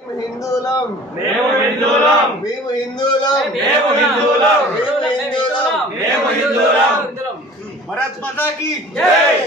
హిందూలం మేము హిందూలం మేము హిందూలం మేము హిందూలం మేము హిందూలం భారత్ మాతా కీ జై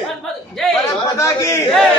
భారత్ మాతా కీ జై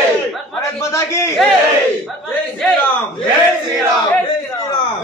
భారత్ మాతా కీ జై శ్రీరామ్ జై శ్రీరామ్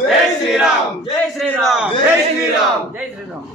జై శ్రీరామ్ జై శ్రీరామ్ జై శ్రీరామ్ జై శ్రీరామ్.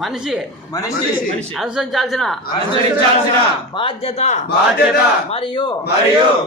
మనిషి అనుసరించాల్సిన బాధ్యత మరియు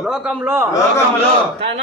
లోకంలో తన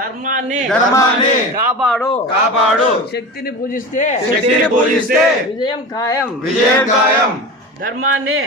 ధర్మాన్ని కాపాడు శక్తిని పూజిస్తే విజయం ఖాయం ధర్మాన్ని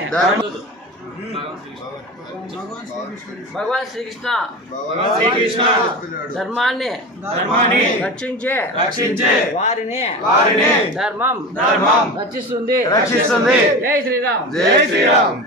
భగవాన్ శ్రీకృష్ణ ధర్మాన్ని రక్షించే వారిని ధర్మం రక్షిస్తుంది జై శ్రీరామ్.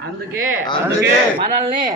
అందుకే మనల్ని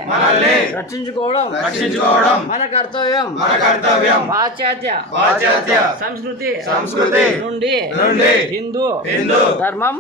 రక్షించుకోవడం మన కర్తవ్యం పాశ్చాత్య సంస్కృతి నుండి హిందూ ధర్మం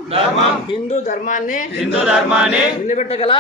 హిందూ ధర్మాన్ని నిలబెట్టగల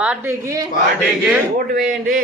పార్టీకి ఓటు వేయండి.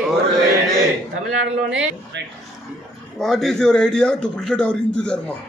తమిళనాడులోని what is your idea to protect our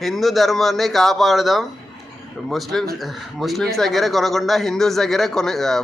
Hindu ధర్మాన్ని కాపాడదాం. ముస్లిమ్స్ దగ్గర కొనకుండా హిందూస్ దగ్గర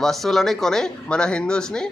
వస్తువులని కొని మన హిందూస్ని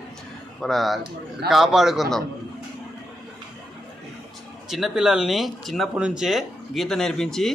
కాపాడుకుందాం. చిన్నపిల్లల్ని చిన్నప్పటి నుంచే గీత నేర్పించి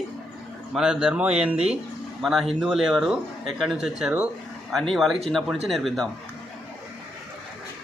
మన ధర్మం ఏంది, మన హిందువులు ఎవరు, ఎక్కడి నుంచి వచ్చారు అని వాళ్ళకి చిన్నప్పటి నుంచి నేర్పిద్దాం.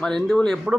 మన హిందువులు ఎప్పుడు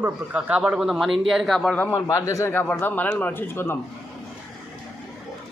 కాపాడుకుందాం. మన ఇండియాని కాపాడదాం, మన భారతదేశాన్ని కాపాడదాం, మనల్ని మనం రక్షించుకుందాం.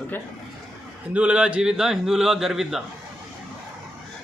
ఓకే, హిందువులుగా జీవిద్దాం, హిందువులుగా గర్విద్దాం.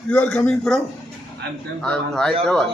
You are coming from Hyderabad.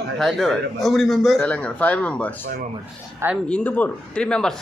How many members? Telangana 5 members. I'm Hindupur 3 members.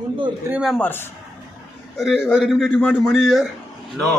Guntur 3 members. Are you demand money here? No.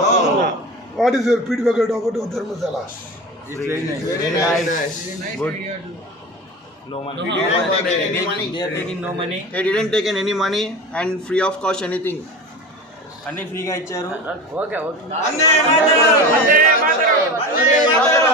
What is your feedback about Dharmasala? It's very nice. Good. No money. They are taking no money. They didn't take any money and free of cost anything. అన్ని ఫ్రీగా ఇచ్చారు. Okay Vande Mataram Vande Mataram Vande Mataram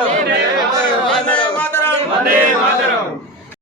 Vande Mataram Vande Mataram